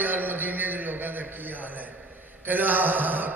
یار مدینے کے لوگوں کا کی حال ہے؟ کہنا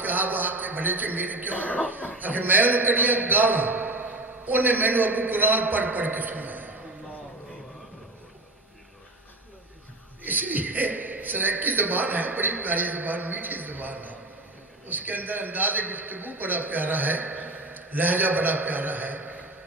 کیا بات ہے، بڑے چنگے نے، کیوں؟ کہ میں انہوں کڑیاں گاواں، انہیں میں نے ابو قرآن پڑھ پڑھ کے سنایا۔ اس لیے سریکی زبان ہے، بڑی پیاری زبان، میٹھی زبان ہے، اس کے اندر انداز گفتگو بڑا پیارا ہے، لہجہ بڑا پیارا ہے۔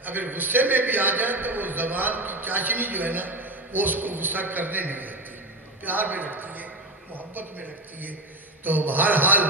اگر غصے میں بھی آ جائے تو وہ زبان کی چاشنی جو ہے نا وہ اس کو غصہ کرنے نہیں دیتی، پیار میں رکھتی ہے، محبت میں رکھتی ہے۔ تو بہرحال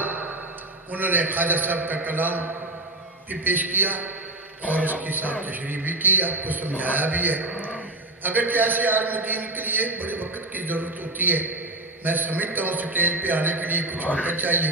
انہوں نے خواجہ صاحب کا کلام بھی پیش کیا اور اس کی ساتھ تشریح بھی کی، آپ کو سمجھایا بھی ہے۔ اگر ایسے عالم دین کے لیے بڑے وقت کی ضرورت ہوتی ہے، میں سمجھتا ہوں سٹیج پہ آنے کے لیے کچھ وقت چاہیے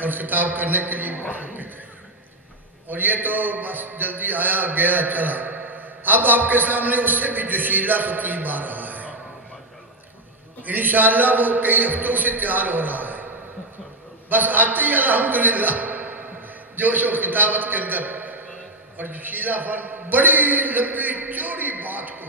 اور خطاب کرنے کے لیے کچھ وقت چاہیے، اور یہ تو بس جلدی آیا گیا چلا۔ اب آپ کے سامنے اس سے بھی جوشیلا خطیب آ رہا ہے، انشاءاللہ وہ کئی ہفتوں سے تیار ہو رہا ہے، بس آتے ہی الحمدللہ جوش و خطابت کے اندر۔ اور جوشیلا فن بڑی لمبی چوڑی بات کو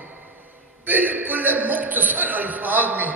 بالکل مختصر الفاظ میں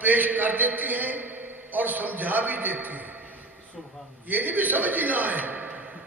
پیش کر دیتے ہیں اور سمجھا بھی دیتے ہیں۔ یہ نہیں بھی سمجھ ہی نہ آئے،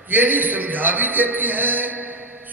یہ نہیں سمجھا بھی دیتے ہیں،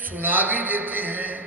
سنا بھی دیتے ہیں،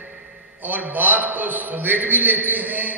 اور بات کو سمیٹ بھی لیتے ہیں،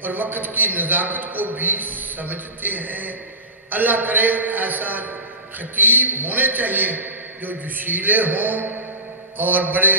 اور وقت کی نزاکت کو بھی سمجھتے ہیں۔ اللہ کرے ایسا خطیب ہونے چاہیے جو جوشیلے ہوں اور بڑے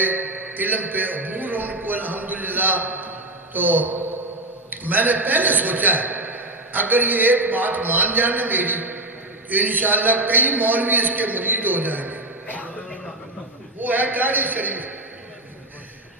علم پہ عبور ہوں ان کو الحمدللہ۔ تو میں نے پہلے سوچا ہے اگر یہ ایک بات مان جانا میری تو انشاءاللہ کئی مولوی اس کے مرید ہو جائیں گے، وہ ہے داڑھی شریف،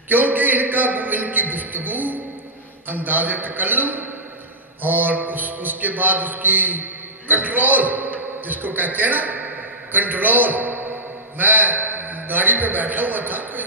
کیونکہ ان کی گفتگو، انداز تکلم اور اس کے بعد اس کی کنٹرول، جس کو کہتے ہیں نا کنٹرول۔ میں گاڑی پہ بیٹھا ہوا تھا، کوئی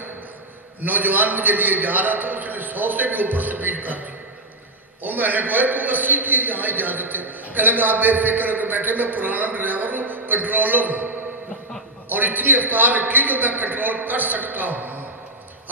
نوجوان مجھے لیے جا رہا تھا، اس نے 100 سے بھی اوپر سپیڈ کر دی، اور میں نے کہا تو 80 کی یہاں اجازت ہے؟ کہنے لگا آپ بے فکر ہو کے بیٹھے، میں پرانا ڈرائیور ہوں، کنٹرولر ہوں، اور اتنی رفتار رکھی جو میں کنٹرول کر سکتا ہوں،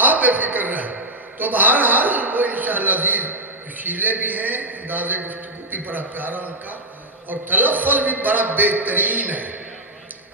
آپ بے فکر رہیں۔ تو بہرحال وہ انشاءاللہ عزیز جوشیلے بھی ہیں، انداز گفتگو بھی بڑا پیارا ان کا، اور تلفظ بھی بڑا بہترین ہے،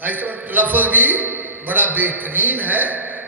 ایسا تلفظ بھی بڑا بہترین ہے،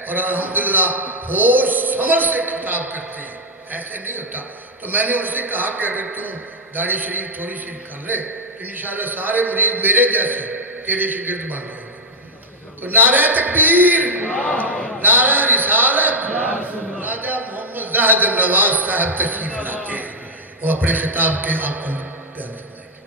اور الحمدللہ ہوش سمجھ سے خطاب کرتے ہیں، ایسے نہیں ہوتا۔ تو میں نے ان سے کہا کہ اگر تم داڑھی شریف تھوڑی سی کر لے تو انشاءاللہ سارے مرید میرے جیسے تیرے شاگرد بن جائیں گے۔ تو نعرہ تکبیر، نعرہ رسالت، راجہ محمد زاہد نواز صاحب تشریف لاتے ہیں، وہ اپنے خطاب کے آپ کو بیان فرمائیں گے۔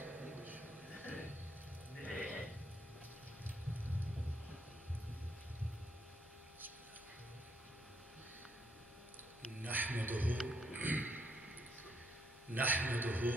نحمده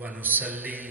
ونصلي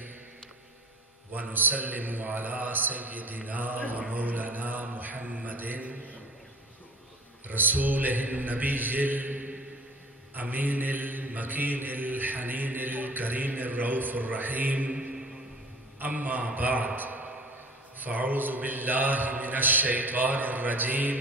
ونسلم على سيدنا ومولانا محمد رسوله النبي الأمين المكين الحنين الكريم الرؤوف الرحيم، أما بعد، فأعوذ بالله من الشيطان الرجيم،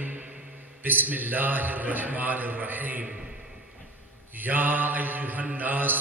بسم الله الرحمن الرحيم، يا أيها الناس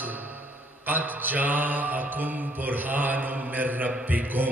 قد جاءكم برهان من ربكم،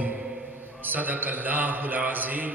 صدق الله العظيم،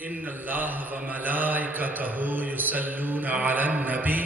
إن الله وملائكته يصلون على النبي،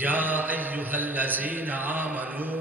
يا أيها الذين آمنوا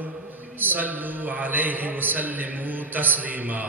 صلوا عليه وسلموا تسليما،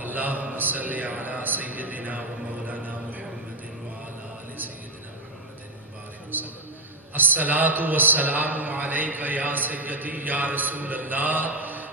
اللهم صل على سيدنا ومولانا محمد وعلى آل سيدنا محمد وبارك وسلم۔ الصلاة والسلام عليك يا سيدي يا رسول الله،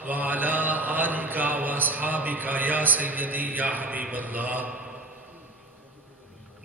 وعلى آلك وأصحابك يا سيدي يا حبيب الله۔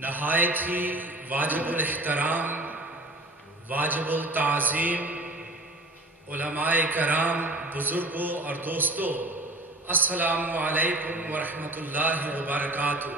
نہایت ہی واجب الاحترام، واجب التعظیم علماء کرام، بزرگوں اور دوستوں، السلام علیکم ورحمۃ اللہ وبرکاتہ۔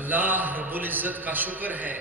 اللہ رب العزت کا شکر ہے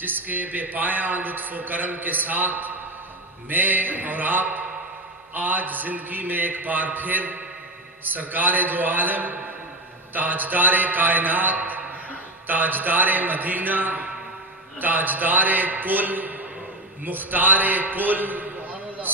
جس کے بے پایاں لطف و کرم کے ساتھ میں اور آپ آج زندگی میں ایک بار پھر سرکار دو عالم، تاجدار کائنات، تاجدار مدینہ، تاجدار کل، مختار کل،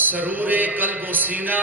سرور قلب و سینہ،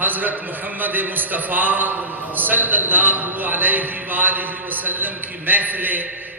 حضرت محمد مصطفیٰ صلی اللہ علیہ وآلہ وسلم کی محفل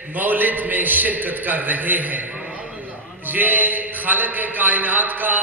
مولد میں شرکت کر رہے ہیں۔ یہ خالق کائنات کا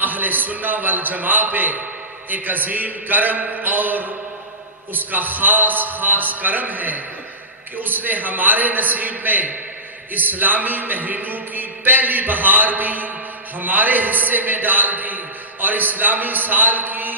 اہل سنہ والجماع پہ ایک عظیم کرم اور اس کا خاص کرم ہے کہ اس نے ہمارے نصیب میں اسلامی مہینوں کی پہلی بہار بھی ہمارے حصے میں ڈال دی اور اسلامی سال کی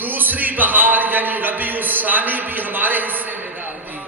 دوسری بہار یعنی ربیع الثانی بھی ہمارے حصے میں ڈال دی۔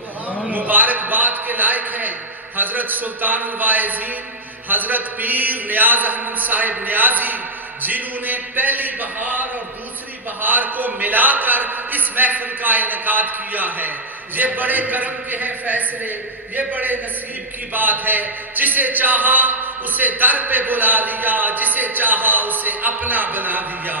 مبارکباد کے لائق ہیں حضرت سلطان الواعظین حضرت پیر نیاز احمد صاحب نیازی، جنہوں نے پہلی بہار اور دوسری بہار کو ملا کر اس محفل کا انعقاد کیا ہے۔ یہ بڑے کرم کے ہیں فیصلے، یہ بڑے نصیب کی بات ہے۔ جسے چاہا اسے در پہ بلا لیا، جسے چاہا اسے اپنا بنا دیا۔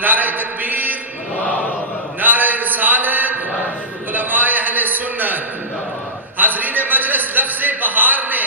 نعرہ تکبیر، نعرہ رسالت، علماء اہل سنت، حاضرین مجلس، لفظ بہار نے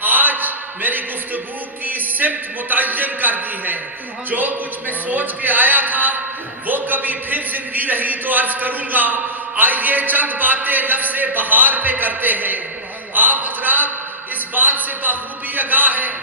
آج میری گفتگو کی سمت متعین کر دی ہے۔ جو کچھ میں سوچ کے آیا تھا وہ کبھی پھر زندگی رہی تو عرض کروں گا۔ آئیے چند باتیں لفظ بہار پہ کرتے ہیں۔ آپ حضرات اس بات سے بخوبی آگاہ ہیں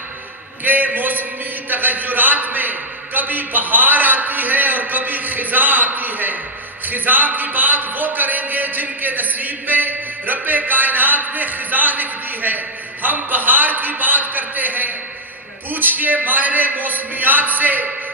کہ موسمی تغیرات میں کبھی بہار آتی ہے اور کبھی خزاں آتی ہے۔ خزاں کی بات وہ کریں گے جن کے نصیب میں رب کائنات نے خزاں لکھ دی ہے۔ ہم بہار کی بات کرتے ہیں۔ پوچھئے ماہر موسمیات سے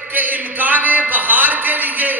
کہ امکان بہار کے لیے،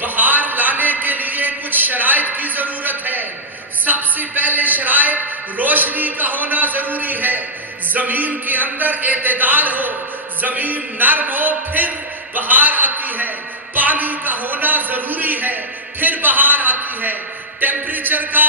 بہار لانے کے لیے کچھ شرائط کی ضرورت ہے۔ سب سے پہلے شرائط روشنی کا ہونا ضروری ہے، زمین کے اندر اعتدال ہو، زمین نرم ہو، پھر بہار آتی ہے۔ پانی کا ہونا ضروری ہے، پھر بہار آتی ہے۔ ٹیمپریچر کا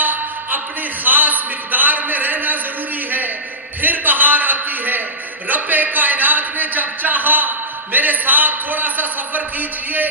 اپنی خاص مقدار میں رہنا ضروری ہے، پھر بہار آتی ہے۔ رب کائنات نے جب چاہا، میرے ساتھ تھوڑا سا سفر کیجئے،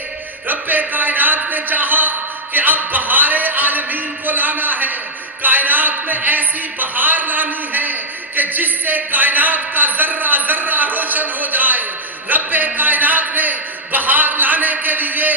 رب کائنات نے چاہا کہ اب بہار عالمین کو لانا ہے، کائنات میں ایسی بہار لانی ہے کہ جس سے کائنات کا ذرہ ذرہ روشن ہو جائے۔ رب کائنات نے بہار لانے کے لیے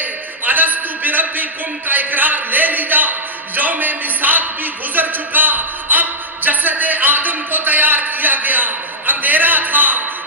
الست بربکم کا اقرار لے لیا۔ یوم میثاق بھی گزر چکا، اب جسد آدم کو تیار کیا گیا۔ اندھیرا تھا،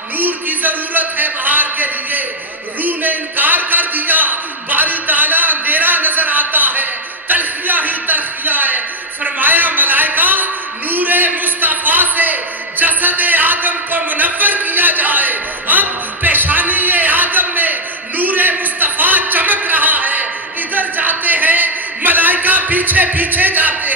نور کی ضرورت ہے بہار کے لیے، روح نے انکار کر دیا۔ باری تعالیٰ اندھیرا نظر آتا ہے، تلخیاں ہی تلخیاں ہے۔ فرمایا ملائکہ نور مصطفیٰ سے جسد آدم کو منور کیا جائے۔ اب پیشانی آدم میں نور مصطفیٰ چمک رہا ہے۔ ادھر جاتے ہیں ملائکہ پیچھے پیچھے جاتے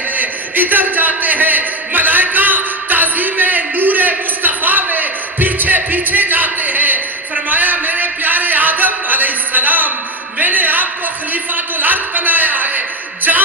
ہیں، ادھر جاتے ہیں ملائکہ تعظیم نور مصطفیٰ میں پیچھے پیچھے جاتے ہیں۔ فرمایا میرے پیارے آدم علیہ السلام، میں نے آپ کو خلیفۃ الارض بنایا ہے، جا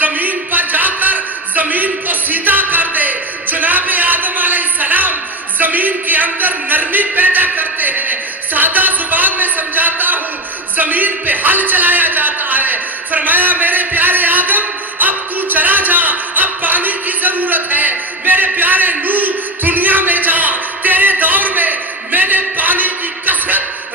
زمین پر جا کر زمین کو سیدھا کر دے۔ جناب آدم علیہ السلام زمین کے اندر نرمی پیدا کرتے ہیں۔ سادہ زبان میں سمجھاتا ہوں، زمین پہ ہل چلایا جاتا ہے۔ فرمایا میرے پیارے آدم اب تو چلا جا، اب پانی کی ضرورت ہے۔ میرے پیارے نوح دنیا میں جا، تیرے دور میں میں نے پانی کی کثرت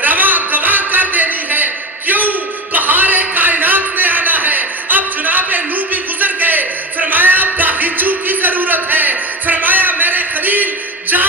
رواں دواں کر دینی ہے۔ کیوں؟ بہار کائنات نے آنا ہے۔ اب جناب نوح بھی گزر گئے۔ فرمایا اب باغیچوں کی ضرورت ہے۔ فرمایا میرے خلیل جا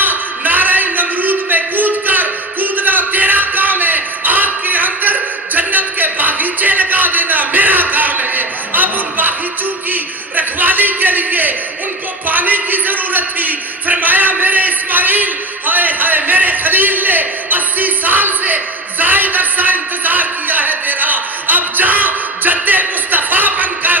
نعرہ نمرود میں کود کر، کودنا تیرا کام ہے، آگ کے اندر جنت کے باغیچے لگا دینا میرا کام ہے۔ اب ان باغیچوں کی رکھوالی کے لیے ان کو پانی کی ضرورت تھی۔ فرمایا میرے اسماعیل، ہائے ہائے میرے خلیل نے 80 سال سے زائد عرصہ انتظار کیا ہے تیرا، اب جا جد مصطفیٰ بن کر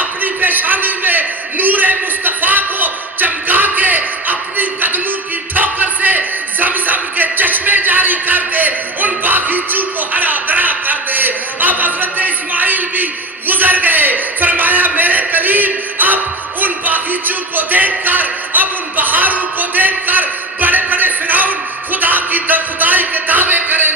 اپنی پیشانی میں نور مصطفیٰ کو چمکا کے اپنی قدموں کی ٹھوکر سے زمزم کے چشمے جاری کر دے، ان باغیچوں کو ہرا بھرا کر دے۔ اب حضرت اسماعیل بھی گزر گئے۔ فرمایا میرے کلیم اب ان باغیچوں کو دیکھ کر، اب ان بہاروں کو دیکھ کر بڑے بڑے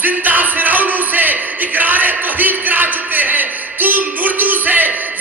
زندہ فرعونوں سے اقرار توحید کرا چکے ہیں، تو مردوں سے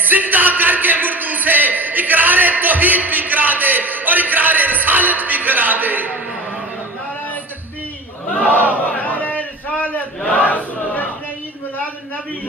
زندہ کر کے مردوں سے اقرار توحید بھی کرا دے اور اقرار رسالت بھی کرا دے۔ نعرہ تکبیر، نعرہ رسالت، جشن عید میلاد النبی۔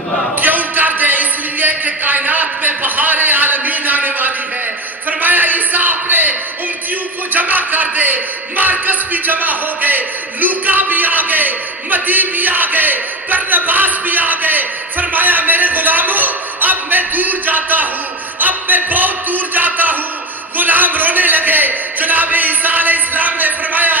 کیوں کر دے؟ اس لیے کہ کائنات میں بہار عالمین آنے والی ہے۔ فرمایا عیسیٰ اپنے امتیوں کو جمع کر دے، مارکس بھی جمع ہو گئے، لوکا بھی آ گئے، متی بھی آ گئے، برنباس بھی آ گئے۔ فرمایا میرے غلاموں اب میں دور جاتا ہوں، اب میں بہت دور جاتا ہوں۔ غلام رونے لگے، جناب عیسیٰ علیہ السلام نے فرمایا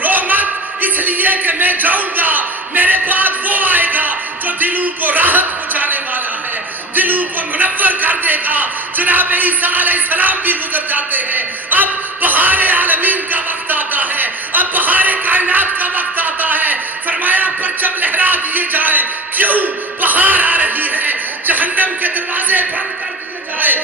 رو مت، اس لیے کہ میں جاؤں گا، میرے بعد وہ آئے گا جو دلوں کو راحت پہنچانے والا ہے، دلوں کو منور کر دے گا۔ جناب عیسیٰ علیہ السلام بھی گزر جاتے ہیں، اب بہار عالمین کا وقت آتا ہے، اب بہار کائنات کا وقت آتا ہے۔ فرمایا پرچم لہرا دیے جائیں، کیوں بہار آ رہی ہے، جہنم کے دروازے بند کر دیے جائے،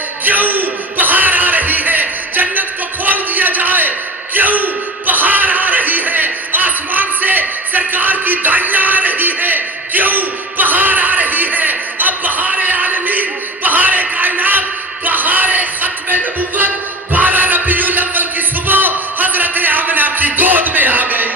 کیوں بہار آ رہی ہے، جنت کو کھول دیا جائے، کیوں بہار آ رہی ہے، آسمان سے سرکار کی دعائیاں آ رہی ہے، کیوں بہار آ رہی ہے۔ اب بہار عالمین، بہار کائنات، بہار ختم نبوت 12 ربیع الاول کی صبح حضرت آمنہ کی گود میں آ گئی۔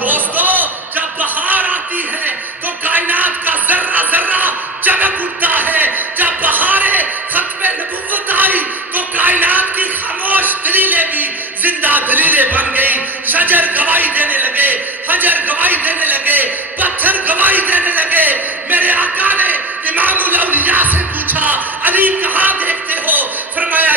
دوستو جب بہار آتی ہے تو کائنات کا ذرہ ذرہ چمک اٹھتا ہے۔ جب بہار ختم نبوت آئی تو کائنات کی خاموش دلیلیں بھی زندہ دلیلیں بن گئی۔ شجر گواہی دینے لگے، حجر گواہی دینے لگے، پتھر گواہی دینے لگے۔ میرے آقا نے امام الاولیاء سے پوچھا علی کہاں دیکھتے ہو؟ فرمایا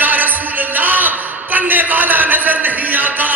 یا رسول اللہ پڑھنے والا نظر نہیں آتا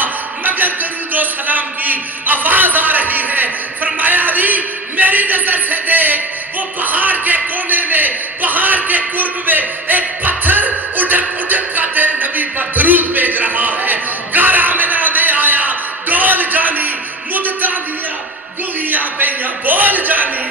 مگر درود و سلام کی آواز آ رہی ہے۔ فرمایا علی میری نظر سے دیکھ، وہ بہار کے کونے میں، بہار کے قرب میں ایک پتھر اڑک اڑک کا تیرے نبی پر درود بھیج رہا ہے۔ گارا منا دے آیا ڈول جانی، مدتا دیا گویاں پہیاں بول جانی۔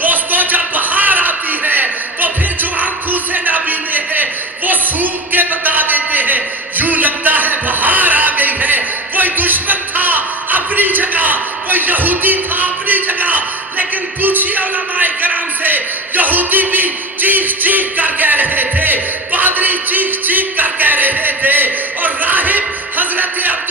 دوستو جب بہار آتی ہے تو پھر جو آنکھوں سے نابینے ہیں وہ سونگ کے بتا دیتے ہیں، یوں لگتا ہے بہار آ گئی ہے۔ کوئی دشمن تھا اپنی جگہ، کوئی یہودی تھا اپنی جگہ، لیکن پوچھیے علماء کرام سے، یہودی بھی چیخ چیخ کر کہہ رہے تھے، پادری چیخ چیخ کر کہہ رہے تھے، اور راہب حضرت عبد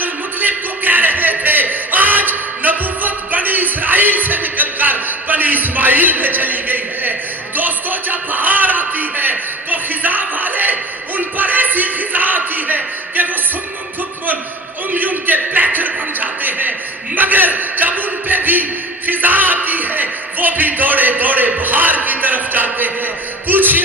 المطلب کو کہہ رہے تھے آج نبوت بنی اسرائیل سے نکل کر بنی اسماعیل میں چلی گئی ہے۔ دوستو جب بہار آتی ہے تو خزاں والے ان پر ایسی خزاں آتی ہے کہ وہ سمم بکمن امیون کے پیکر بن جاتے ہیں، مگر جب ان پہ بھی خزاں آتی ہے وہ بھی دوڑے دوڑے بہار کی طرف جاتے ہیں۔ پوچھئے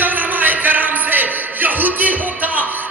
علماء کرام سے، یہودی ہوتا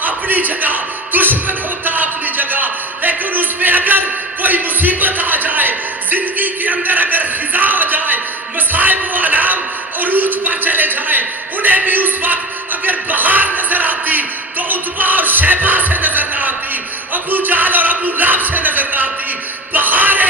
اپنی جگہ، دشمن ہوتا اپنی جگہ، لیکن اس میں اگر کوئی مصیبت آ جائے، زندگی کے اندر اگر خزاں آ جائے، مصائب و علام عروج پر چلے جائیں، انہیں بھی اس وقت اگر بہار نظر آتی تو عتبہ اور شیبہ سے نظر نہ آتی، ابو جہل اور ابو لہب سے نظر نہ آتی، بہار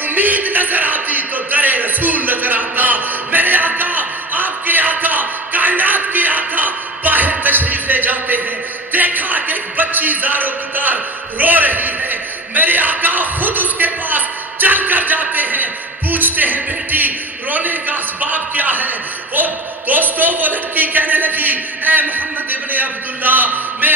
امید نظر آتی تو در رسول نظر آتا۔ میرے آقا، آپ کے آقا، کائنات کے آقا باہر تشریف لے جاتے ہیں، دیکھا کہ ایک بچی زارو قطار رو رہی ہے، میرے آقا خود اس کے پاس چل کر جاتے ہیں، پوچھتے ہیں بیٹی رونے کا اسباب کیا ہے؟ وہ دوستو وہ لڑکی کہنے لگی اے محمد ابن عبداللہ میں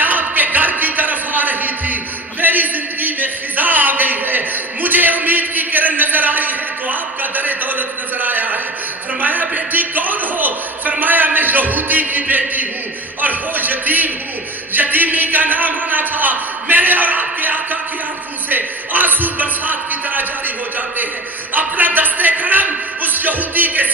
آپ کے گھر کی طرف آ رہی تھی، میری زندگی میں خزاں آ گئی ہے، مجھے امید کی کرن نظر آئی ہے تو آپ کا در دولت نظر آیا ہے۔ فرمایا بیٹی کون ہو؟ فرمایا میں یہودی کی بیٹی ہوں اور ہو یتیم ہوں، یتیمی کا نام ہونا تھا۔ میرے اور آپ کے آقا کی آنکھوں سے آنسو برسات کی طرح جاری ہو جاتے ہیں، اپنا دستے کرم اس یہودی کے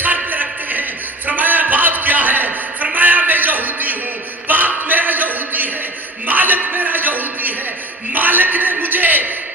سر پہ رکھتے ہیں۔ فرمایا بات کیا ہے؟ فرمایا میں یہودی ہوں، باپ میرا یہودی ہے، مالک میرا یہودی ہے، مالک نے مجھے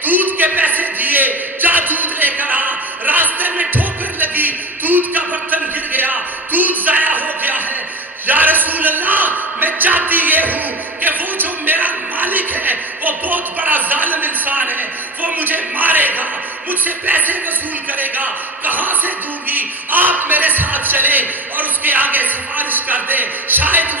دودھ کے پیسے دیے، جا دودھ لے کر آ، راستے میں ٹھوکر لگی، دودھ کا برتن گر گیا، دودھ ضائع ہو گیا ہے۔ یا رسول اللہ میں چاہتی یہ ہوں کہ وہ جو میرا مالک ہے وہ بہت بڑا ظالم انسان ہے، وہ مجھے مارے گا، مجھ سے پیسے وصول کرے گا، کہاں سے دوں گی؟ آپ میرے ساتھ چلے اور اس کے آگے سفارش کر دے، شاید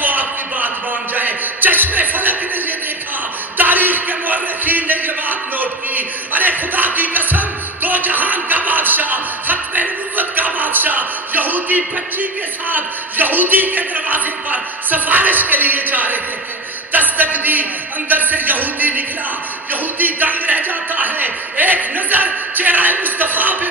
وہ آپ کی بات مان جائے۔ چشم فلک نے یہ دیکھا، تاریخ کے مورخین نے یہ بات نوٹ کی، ارے خدا کی قسم، دو جہان کا بادشاہ، ختم نبوت کا بادشاہ بادشاہ یہودی بچی کے ساتھ یہودی کے دروازے پر سفارش کے لیے جا رہے ہیں. دستک دی، اندر سے یہودی نکلا. یہودی دنگ رہ جاتا ہے. ایک نظر چہرہ مصطفیٰ پہ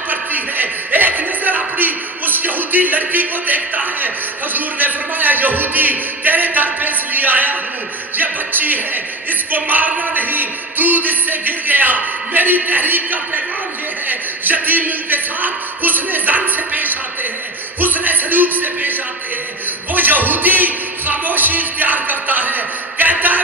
پڑتی ہے، ایک نظر اپنی اس یہودی لڑکی کو دیکھتا ہے. حضور نے فرمایا یہودی تیرے در پہ اس لیے آیا ہوں، یہ بچی ہے، اس کو مارنا نہیں، دودھ اس سے گر گیا. میری تحریک کا پیغام یہ ہے یتیموں کے ساتھ حسن ظن سے پیش آتے ہیں، حسن سلوک سے پیش آتے ہیں. وہ یہودی خاموشی اختیار کرتا ہے، کہتا ہے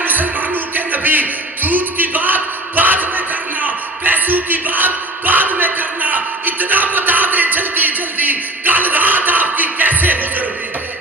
مسلمانوں کے نبی دودھ کی بات بعد میں کرنا، پیسوں کی بات بعد میں کرنا، اتنا بتا دے جلدی جلدی کل رات آپ کی کیسے گزر ہوئی ہے.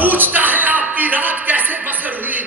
پوچھتا ہے آپ کی رات کیسے بسر ہوئی.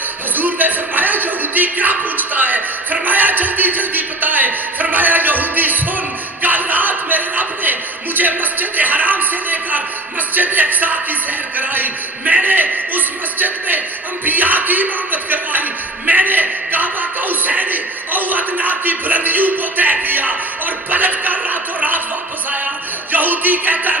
حضور نے فرمایا یہودی کیا پوچھتا ہے؟ فرمایا جلدی جلدی بتائے. فرمایا یہودی سن، کل رات میرے رب نے مجھے مسجد حرام سے لے کر مسجد اقصی کی سیر کرائی. میں نے اس مسجد میں انبیاء کی امامت کروائی. میں نے کعبہ کا حسین او ادنا کی بلندیوں کو طے کیا اور پلٹ کر راتوں رات واپس آیا. یہودی کہتا ہے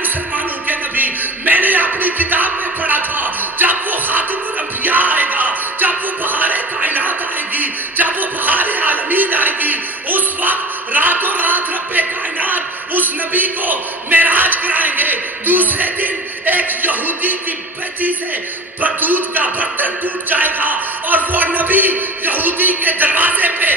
مسلمانوں کے نبی میں نے اپنی کتاب میں پڑھا تھا جب وہ خاتم الانبیاء آئے گا، جب وہ بہار کائنات آئے گی، جب وہ بہار عالمین آئے گی، اس وقت راتوں رات رب کائنات اس نبی کو معراج کرائیں گے. دوسرے دن ایک یہودی کی بیٹی سے دودھ کا برتن ٹوٹ جائے گا اور وہ نبی یہودی کے دروازے پہ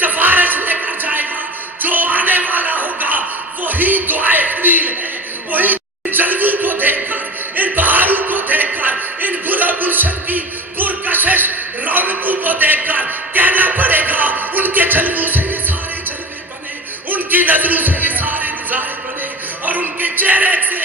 سفارش لے کر جائے گا. جو آنے والا ہوگا وہی دعائے خلیل ہے، وہی جلووں کو دیکھ کر، ان بہاروں کو دیکھ کر، ان گل و گلشن کی پرکشش رونقوں کو دیکھ کر کہنا پڑے گا ان کے جلووں سے یہ سارے جلوے بنے، ان کی نظروں سے یہ سارے نظارے بنے، اور ان کے چہرے سے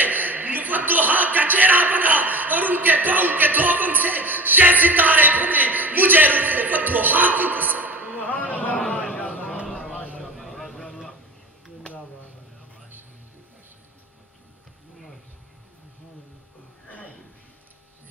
فتوحا کا چہرہ بنا اور ان کے پاؤں کے دھوبن سے یہ ستارے بنے. مجھے رخ فتوحا کی قسم.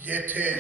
یہ تھے